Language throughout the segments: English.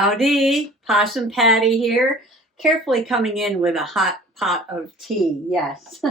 Howdy, Possum Patty here, carefully coming in with a hot pot of tea, yes.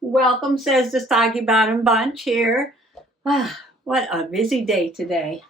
Welcome, says the Soggy Bottom Bunch here. Ah, what a busy day today.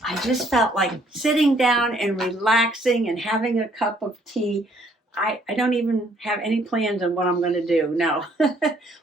I just felt like sitting down and relaxing and having a cup of tea. I don't even have any plans on what I'm going to do. No.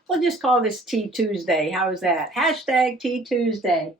We'll just call this Tea Tuesday. How's that? Hashtag Tea Tuesday.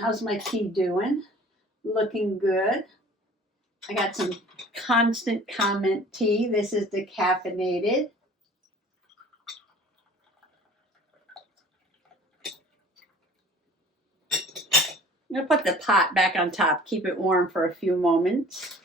How's my tea doing? Looking good. I got some Constant Comment tea. This is decaffeinated. I'm going to put the pot back on top, keep it warm for a few moments.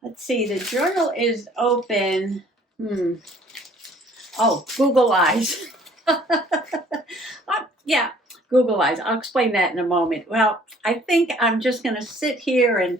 Let's see, the journal is open. Oh, Google Eyes. Yeah, Google Eyes. I'll explain that in a moment. Well, I think I'm just going to sit here and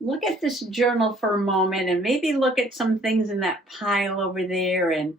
look at this journal for a moment and maybe look at some things in that pile over there. And,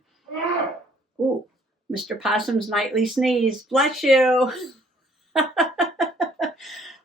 ooh, Mr. Possum's nightly sneeze. Bless you.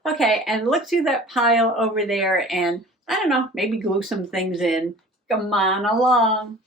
Okay, and look through that pile over there and, I don't know, maybe glue some things in. Come on along.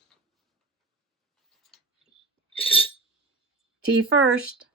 Tea first.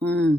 All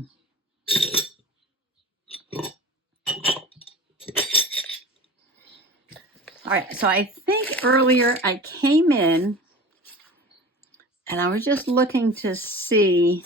right, so I think earlier I came in and I was just looking to see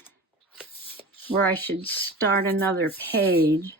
where I should start another page.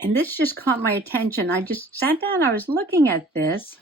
And this just caught my attention. I just sat down, I was looking at this.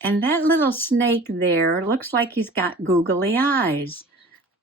And that little snake there looks like he's got googly eyes.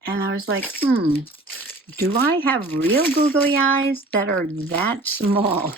And I was like, do I have real googly eyes that are that small?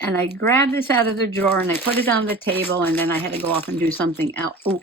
And I grabbed this out of the drawer and I put it on the table and then I had to go off and do something else. Ooh.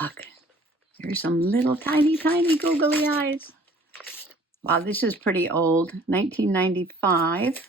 Look, there's some little tiny googly eyes. Wow, this is pretty old, 1995.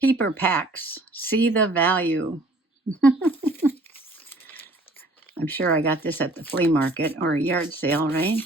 Peeper packs, see the value. I'm sure I got this at the flea market or a yard sale, right?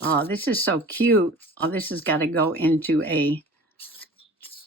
Oh, this is so cute. Oh, this has got to go into a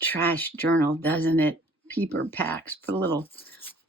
trash journal, doesn't it? Peeper packs. Put a little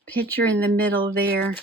picture in the middle there.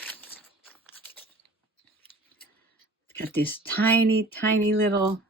It's got this tiny little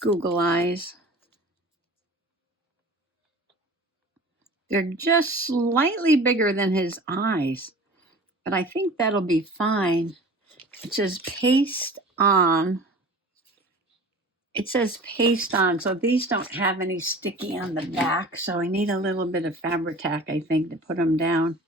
Google eyes. They're just slightly bigger than his eyes, but I think that'll be fine. It says paste on. It says paste on, so these don't have any sticky on the back, so I need a little bit of Fabri-Tac, I think, to put them down.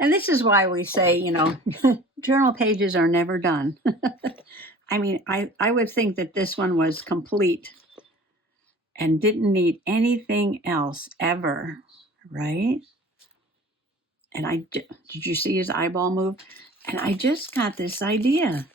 And this is why we say, journal pages are never done. I mean, I would think that this one was complete and didn't need anything else ever, right? And did you see his eyeball move? And I just got this idea.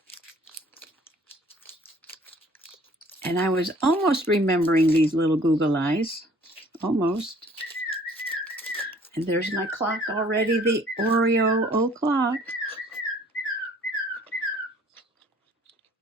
And I was almost remembering these little Google eyes. Almost. And there's my clock already, the Oreo o'clock.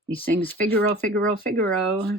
He sings Figaro, Figaro, Figaro.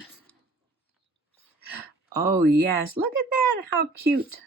Oh, yes. Look at that. How cute.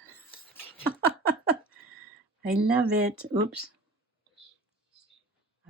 I love it. Oops.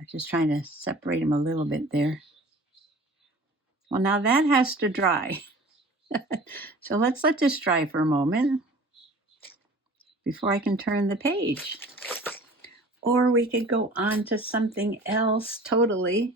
I'm just trying to separate him a little bit there. Well, now that has to dry. So let's let this dry for a moment before I can turn the page. Or we could go on to something else totally.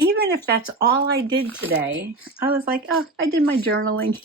Even if that's all I did today, I was like, oh, I did my journaling.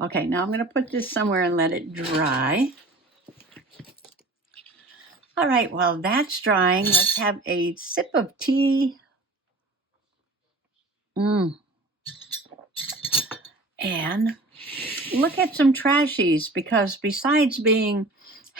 Okay, now I'm going to put this somewhere and let it dry. All right, well, that's drying. Let's have a sip of tea. And look at some trashies, because besides being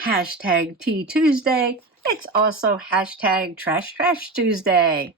hashtag Tea Tuesday, it's also hashtag Trash Tuesday.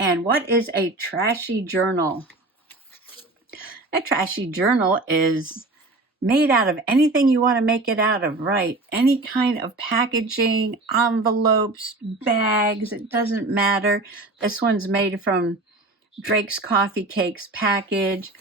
And what is a trashy journal? A trashy journal is made out of anything you want to make it out of, right? Any kind of packaging, envelopes, bags, it doesn't matter. This one's made from Drake's Coffee Cakes package.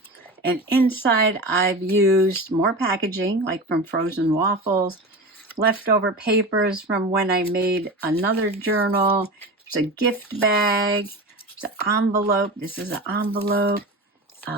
And inside I've used more packaging, like from frozen waffles, leftover papers from when I made another journal. It's a gift bag. It's an envelope. This is an envelope.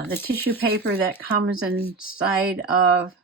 The tissue paper that comes inside of,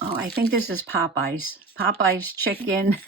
oh, I think this is Popeye's chicken.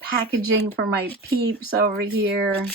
Packaging for my peeps over here.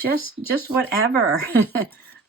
Just whatever.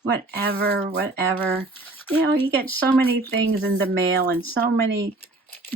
whatever. You know, you get so many things in the mail and so many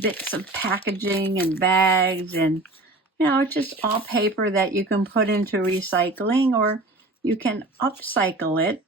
bits of packaging and bags, and you know, it's just all paper that you can put into recycling, or you can upcycle it.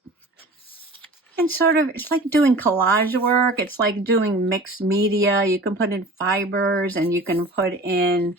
And sort of, it's like doing collage work. It's like doing mixed media. You can put in fibers and you can put in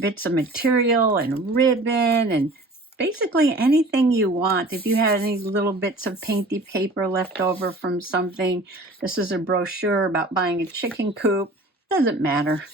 bits of material and ribbon and basically anything you want. If you had any little bits of painty paper left over from something, this is a brochure about buying a chicken coop. Doesn't matter.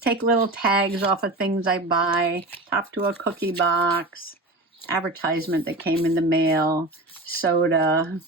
Take little tags off of things I buy, top to a cookie box, advertisement that came in the mail, soda.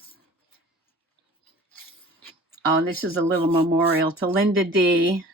Oh, and this is a little memorial to Linda D.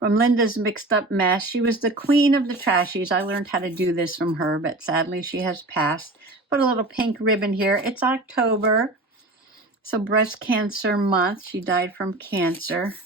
From Linda's Mixed Up Mess. She was the queen of the trashies. I learned how to do this from her, but sadly she has passed. Put a little pink ribbon here. It's October, so breast cancer month. She died from cancer.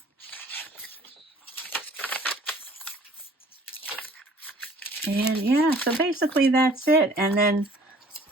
And yeah, so basically that's it. And then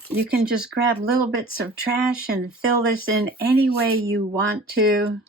you can just grab little bits of trash and fill this in any way you want to.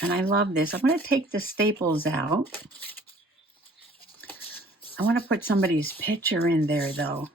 And I love this. I'm going to take the staples out. I want to put somebody's picture in there, though.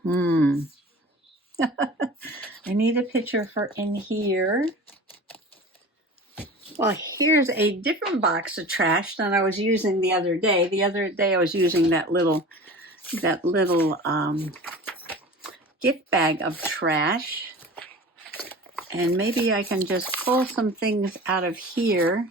I need a picture for in here. Well, here's a different box of trash than I was using the other day. The other day I was using that little gift bag of trash. And maybe I can just pull some things out of here.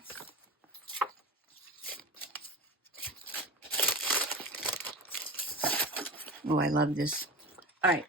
Oh, I love this. All right,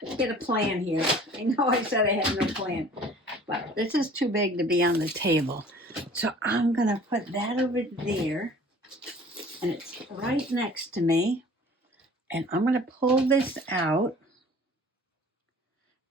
let's get a plan here. I know I said I had no plan, but this is too big to be on the table. So I'm gonna put that over there, and it's right next to me. And I'm gonna pull this out,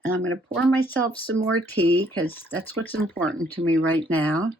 and I'm gonna pour myself some more tea, because that's what's important to me right now.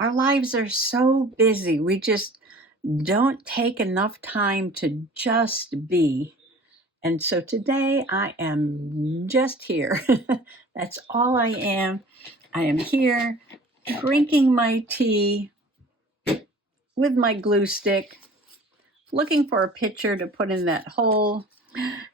Our lives are so busy. We just don't take enough time to just be. And so today I am just here. That's all I am. I am here drinking my tea with my glue stick, looking for a picture to put in that hole,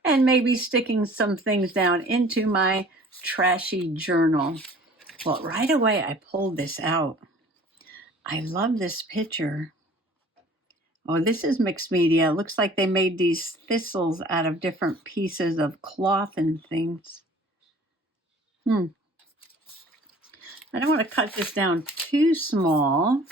and maybe sticking some things down into my trashy journal. Well, right away I pulled this out. I love this picture. Oh, this is mixed media. It looks like they made these thistles out of different pieces of cloth and things. I don't want to cut this down too small.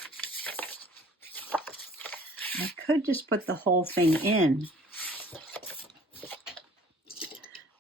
I could just put the whole thing in.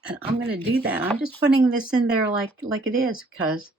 And I'm going to do that. I'm just putting this in there like it is, because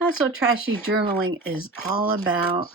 that's what trashy journaling is all about.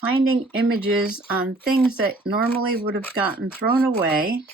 Finding images on things that normally would have gotten thrown away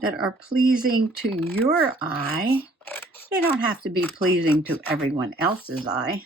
that are pleasing to your eye. They don't have to be pleasing to everyone else's eye.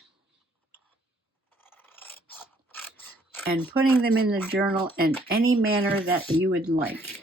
And putting them in the journal in any manner that you would like.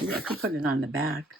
Maybe I could put it on the back.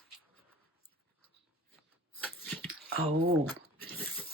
Oh,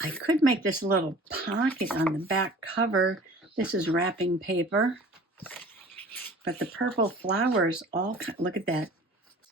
I could make this little pocket on the back cover. This is wrapping paper. But the purple flowers all, look at that,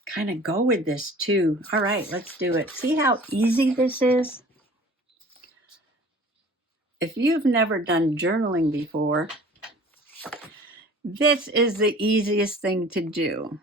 kind of go with this too. All right, let's do it. See how easy this is? If you've never done journaling before, This is the easiest thing to do.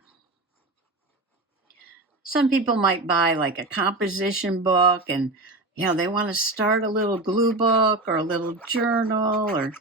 Some people might buy like a composition book and, they want to start a little glue book or a little journal or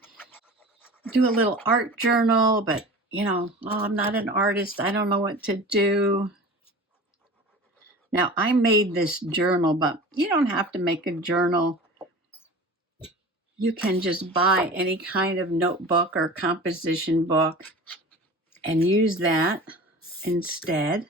do a little art journal, but, I'm not an artist. I don't know what to do. Now, I made this journal, but you don't have to make a journal. You can just buy any kind of notebook or composition book and use that instead.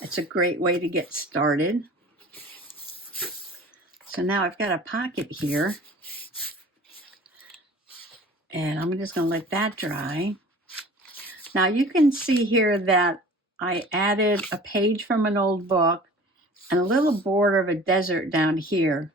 It's a great way to get started. So now I've got a pocket here, and I'm just going to let that dry. Now you can see here that I added a page from an old book and a little border of a desert down here.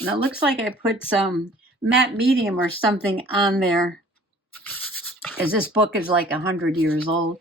And it looks like I put some matte medium or something on there, as this book is like 100 years old.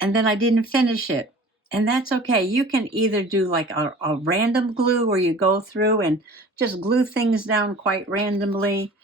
And then I didn't finish it. And that's okay. You can either do like a random glue where you go through and just glue things down quite randomly,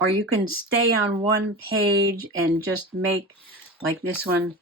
or you can stay on one page and just make, like this one,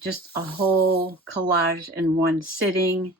just a whole collage in one sitting.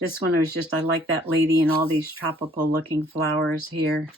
This one was just, I like that lady and all these tropical looking flowers here.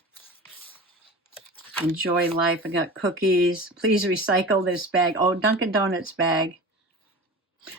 Enjoy life. I got cookies. Please recycle this bag. Oh, Dunkin' Donuts bag.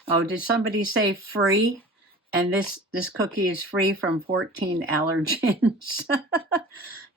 Oh, did somebody say free? And this cookie is free from 14 allergens.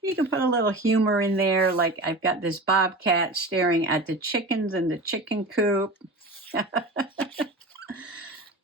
You can put a little humor in there, like I've got this bobcat staring at the chickens in the chicken coop.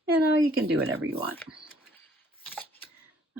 You can do whatever you want.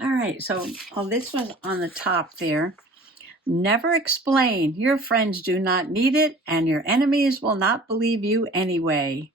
All right, so this was on the top there. Never explain. Your friends do not need it, and your enemies will not believe you anyway.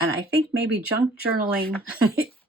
And I think maybe junk journaling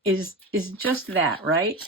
is just that, right?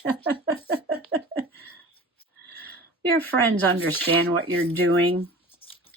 Your friends understand what you're doing,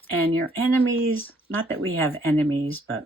and your enemies, not that we have enemies, but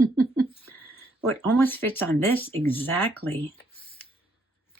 oh, it almost fits on this exactly.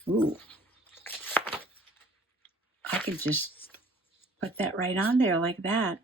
Ooh. I could just put that right on there like that.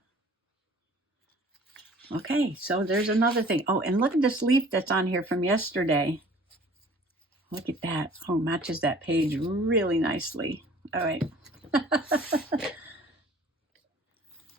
Okay, so there's another thing. Oh, and look at this leaf that's on here from yesterday. Look at that. Oh, matches that page really nicely. All right.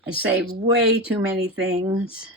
I say way too many things.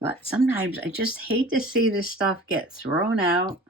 But sometimes I just hate to see this stuff get thrown out.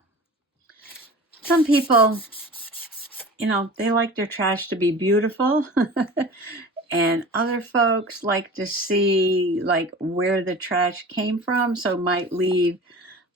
Some people, they like their trash to be beautiful. And other folks like to see like where the trash came from, so might leave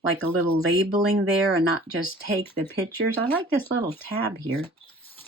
like a little labeling there and not just take the pictures. I like this little tab here.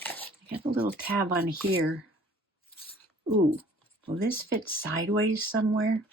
I got a little tab on here. Ooh, will this fit sideways somewhere?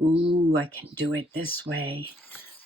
Ooh, I can do it this way.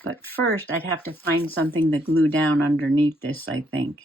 But first, I'd have to find something to glue down underneath this, I think.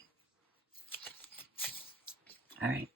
All right.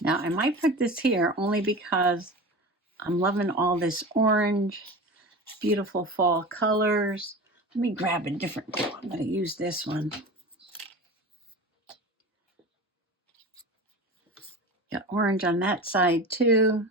Now, I might put this here only because I'm loving all this orange, beautiful fall colors. Let me grab a different glue. I'm going to use this one. Got orange on that side too.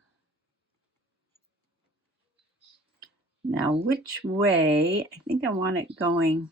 Now, which way? I think I want it going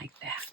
like that.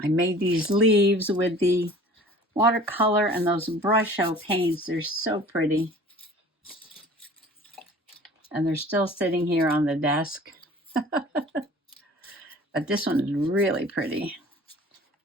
I made these leaves with the watercolor and those brush-o paints. They're so pretty. And they're still sitting here on the desk. But this one is really pretty.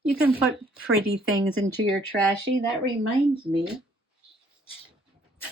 You can put pretty things into your trashy. That reminds me,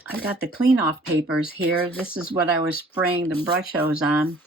I got the clean off papers here. This is what I was spraying the brush hose on.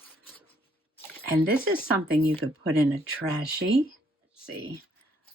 And this is something you could put in a trashy. Let's see.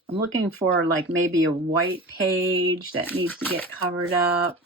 I'm looking for like maybe a white page that needs to get covered up.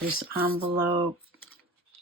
This envelope.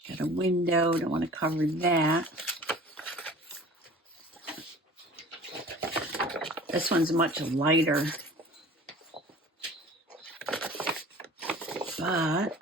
Got a window. Don't want to cover that. This one's much lighter. But,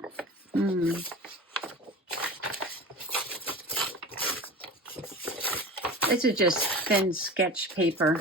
This is just thin sketch paper.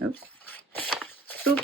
Oop. Oop.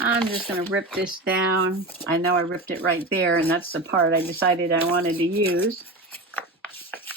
I'm just going to rip this down. I know I ripped it right there, and that's the part I decided I wanted to use.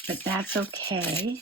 But that's okay.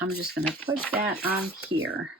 I'm just going to put that on here.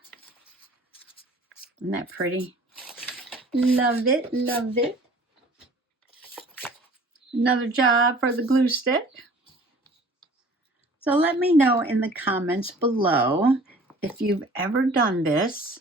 Isn't that pretty? Love it, love it. Another job for the glue stick. So let me know in the comments below if you've ever done this.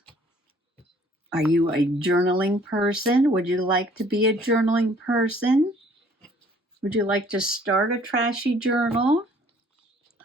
Are you a journaling person? Would you like to be a journaling person? Would you like to start a trashy journal?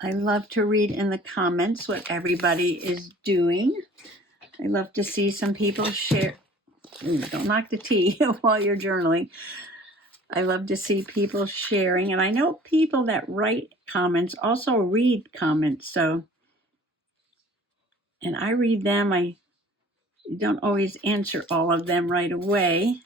I love to read in the comments what everybody is doing. I love to see some people share. Ooh, don't knock the tea while you're journaling. I love to see people sharing. And I know people that write comments also read comments. So, and I read them. I don't always answer all of them right away.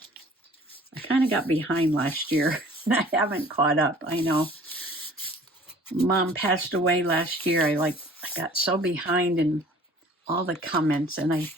I kind of got behind last year. I haven't caught up. I know. Mom passed away last year. I got so behind in all the comments, and I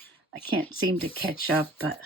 can't seem to catch up, but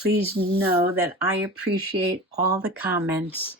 please know that I appreciate all the comments,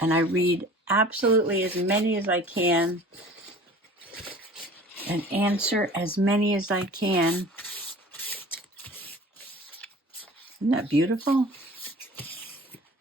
and I read absolutely as many as I can and answer as many as I can. Isn't that beautiful?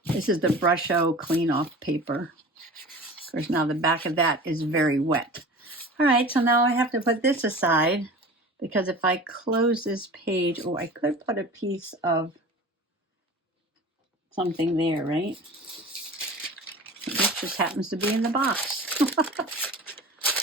This is the Brush-O clean off paper. Of course, now the back of that is very wet. All right, so now I have to put this aside because if I close this page, oh, I could put a piece of something there, right? This just happens to be in the box.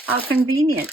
How convenient.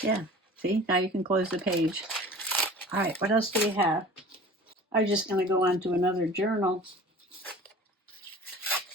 Yeah, see, now you can close the page. All right, what else do we have? I'm just going to go on to another journal.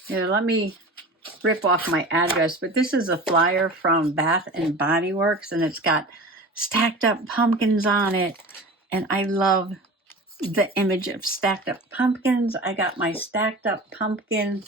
Here, let me rip off my address, but this is a flyer from Bath and Body Works, and it's got stacked up pumpkins on it, and I love the image of stacked up pumpkins. I got my stacked up pumpkin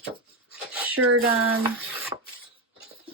shirt on.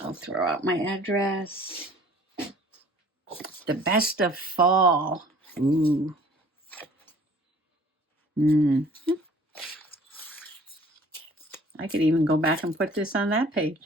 I'll throw out my address. The best of fall. Ooh. I could even go back and put this on that page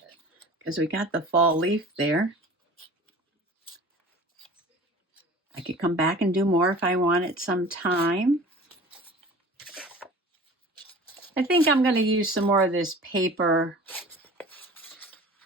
because we got the fall leaf there. I could come back and do more if I wanted some time. I think I'm going to use some more of this paper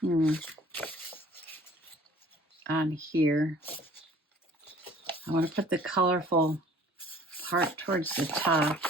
on here. I want to put the colorful part towards the top.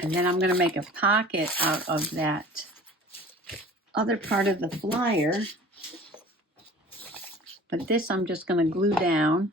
And then I'm going to make a pocket out of that other part of the flyer. But this I'm just going to glue down.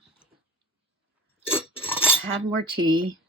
Have more tea.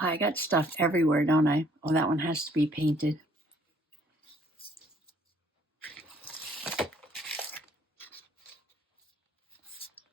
I got stuff everywhere, don't I? Oh, that one has to be painted.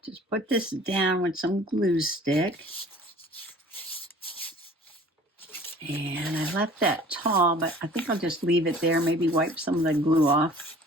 Just put this down with some glue stick. And I left that tall, but I think I'll just leave it there. Maybe wipe some of the glue off.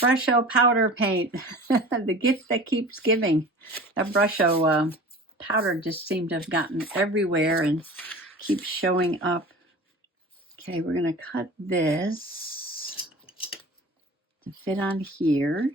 Brush-O powder paint. The gift that keeps giving. That Brush-O powder just seemed to have gotten everywhere and keeps showing up. Okay, we're going to cut this to fit on here.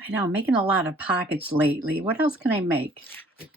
I know, I'm making a lot of pockets lately. What else can I make? I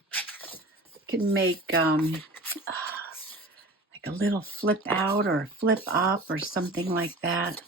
can make like a little flip out or flip up or something like that.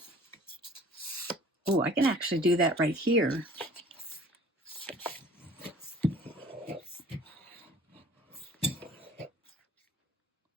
Oh, I can actually do that right here.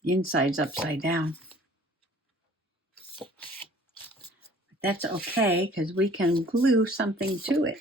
The inside's upside down. But that's okay because we can glue something to it.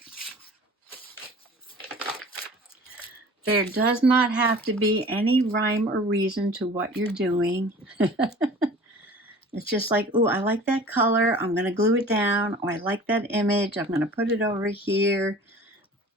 There does not have to be any rhyme or reason to what you're doing. It's just like, oh, I like that color. I'm going to glue it down. Oh, I like that image. I'm going to put it over here.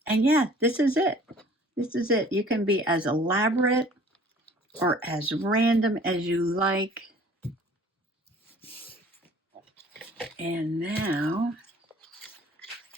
And yeah, this is it. This is it. You can be as elaborate or as random as you like. And now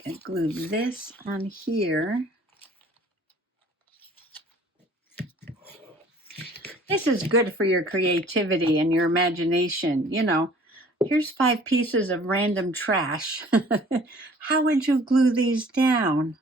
I glue this on here. This is good for your creativity and your imagination. You know, here's 5 pieces of random trash. How would you glue these down?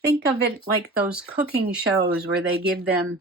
Think of it like those cooking shows where they give them,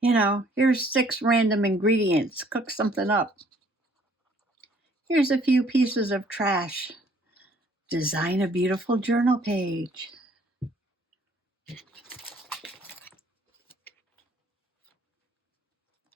you know, here's 6 random ingredients. Cook something up. Here's a few pieces of trash. Design a beautiful journal page.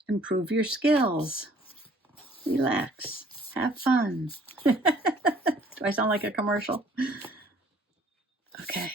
Improve your skills. Relax. Have fun. Do I sound like a commercial? Okay.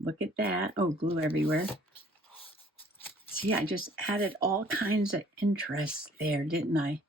Look at that. Oh, glue everywhere. See, I just added all kinds of interest there, didn't I?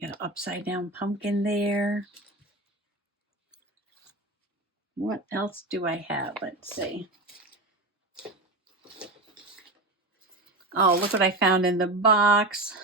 Got an upside down pumpkin there. What else do I have? Let's see. Oh, look what I found in the box.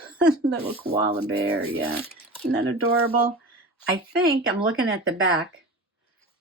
Little koala bear, yeah. Isn't that adorable? I think, I'm looking at the back,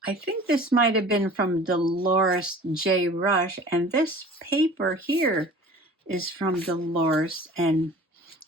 I think this might have been from Dolores J. Rush, and this paper here is from Dolores, and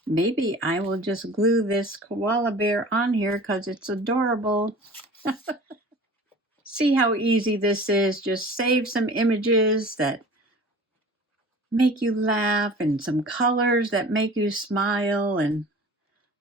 maybe I will just glue this koala bear on here because it's adorable. See how easy this is? Just save some images that make you laugh and some colors that make you smile and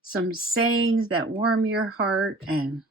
some sayings that warm your heart and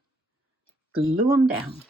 glue them down.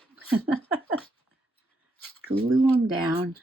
Glue them down.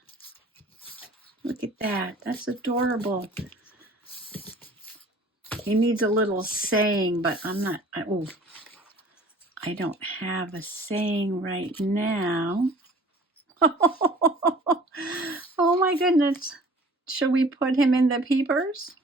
Look at that. That's adorable. He needs a little saying, but I'm not, I don't have a saying right now. Oh my goodness. Should we put him in the peepers?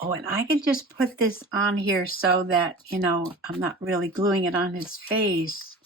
Oh, and I could just put this on here so that, you know, I'm not really gluing it on his face.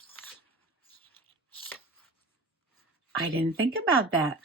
I didn't think about that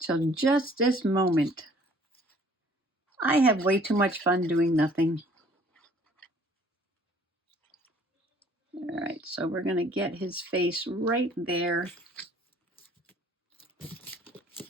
till just this moment. I have way too much fun doing nothing. All right, so we're going to get his face right there.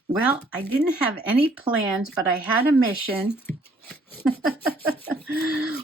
Well, I didn't have any plans, but I had a mission.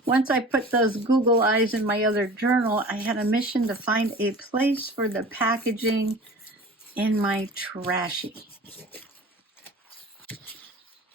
Once I put those Google eyes in my other journal, I had a mission to find a place for the packaging in my trashy.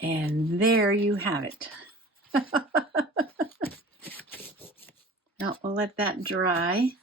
And there you have it. Now we'll let that dry.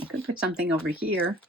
I could put something over here.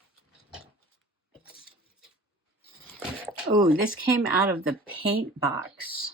Oh, this came out of the paint box.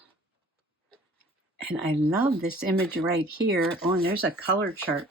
And I love this image right here. Oh, and there's a color chart.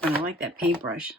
And I like that paintbrush.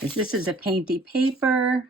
This is a painty paper.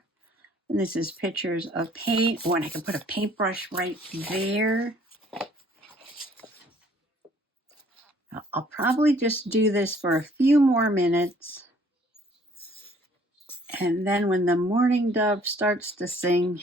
And this is pictures of paint. Oh, and I can put a paintbrush right there. I'll probably just do this for a few more minutes. And then when the morning dove starts to sing,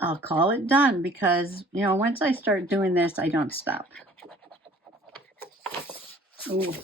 I'll call it done because, you know, once I start doing this, I don't stop. Ooh.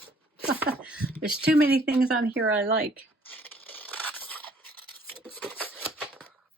There's too many things on here I like.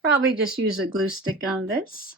Probably just use a glue stick on this.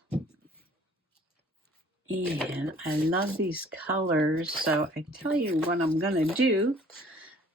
And I love these colors, so I tell you what I'm gonna do.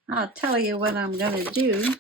I'll tell you what I'm gonna do.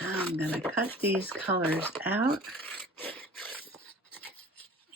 I'm gonna cut these colors out.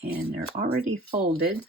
And they're already folded.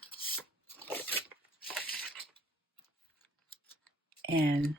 And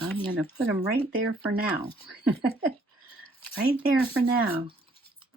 I'm going to put them right there for now. Right there for now.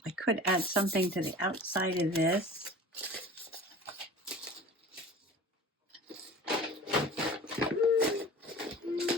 I could add something to the outside of this.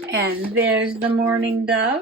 And there's the mourning dove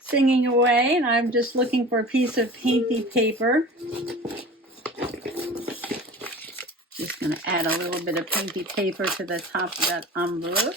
singing away, and I'm just looking for a piece of painty paper. Just going to add a little bit of painty paper to the top of that envelope.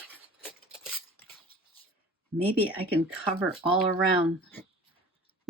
Maybe I can cover all around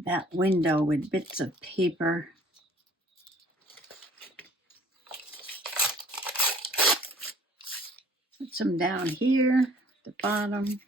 that window with bits of paper. Put some down here at the bottom.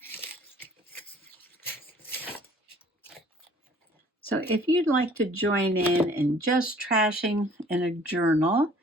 So if you'd like to join in just trashing in a journal,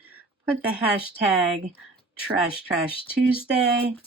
put the hashtag #TrashTrashTuesday.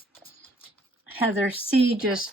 Heather C. just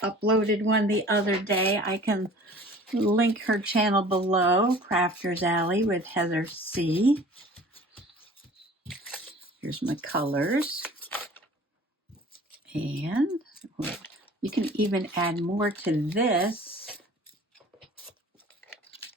uploaded one the other day. I can link her channel below, Crafter's Alley with Heather C. Here's my colors. And you can even add more to this.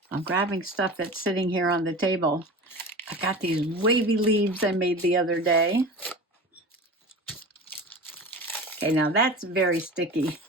I'm grabbing stuff that's sitting here on the table. I got these wavy leaves I made the other day. Okay, now that's very sticky.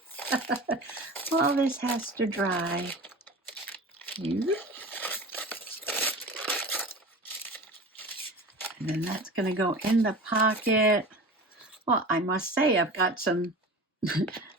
Well, this has to dry. And then that's going to go in the pocket. Well, I must say I've got some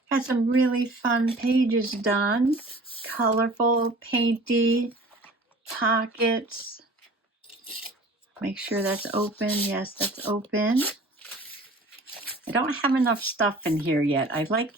got some really fun pages done. Colorful, painty pockets. Make sure that's open. Yes, that's open. I don't have enough stuff in here yet. I like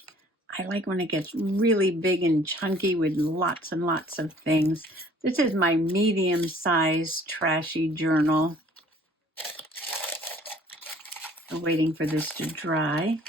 when it gets really big and chunky with lots and lots of things. This is my medium-sized trashy journal. I'm waiting for this to dry.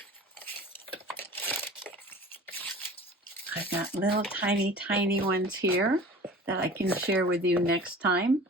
I've got little tiny ones here that I can share with you next time.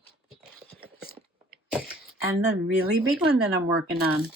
And the really big one that I'm working on.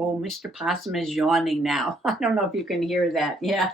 Oh, Mr. Possum is yawning now. I don't know if you can hear that. Yeah.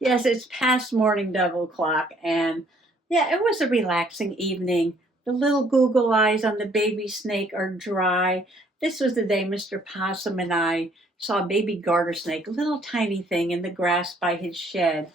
Yes, it's past morning double o'clock. And yeah, it was a relaxing evening. The little Google eyes on the baby snake are dry. This was the day Mr. Possum and I saw a baby garter snake, a little tiny thing in the grass by his shed.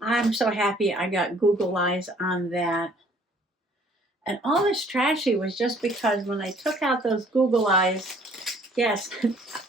I'm so happy I got Google eyes on that. And all this trashy was just because when I took out those Google eyes, yes,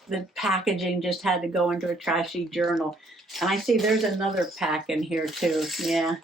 the packaging just had to go into a trashy journal. And I see there's another pack in here too. Yeah,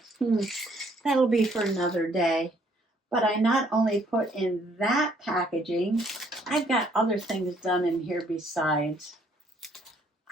that'll be for another day. But I not only put in that packaging, I've got other things done in here besides.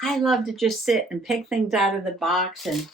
I love to just sit and pick things out of the box and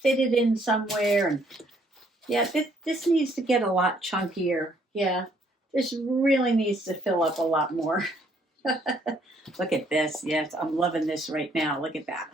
fit it in somewhere. And yeah, this needs to get a lot chunkier. Yeah, this really needs to fill up a lot more. Look at this. Yes, I'm loving this right now. Look at that.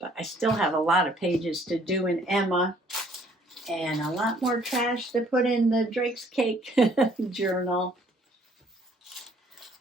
But I still have a lot of pages to do in Emma and a lot more trash to put in the Drake's Cake journal.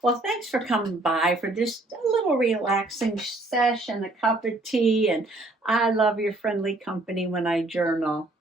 Well, thanks for coming by for just a little relaxing session, a cup of tea, and I love your friendly company when I journal.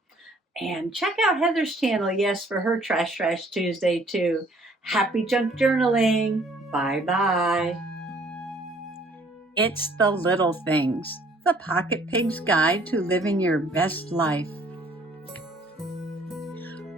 And check out Heather's channel, yes, for her Trash Trash Tuesday too. Happy junk journaling. Bye-bye. It's the little things, the Pocket Pig's Guide to Living Your Best Life.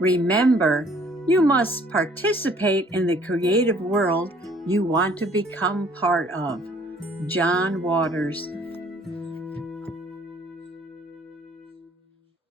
Remember, you must participate in the creative world you want to become part of. John Waters.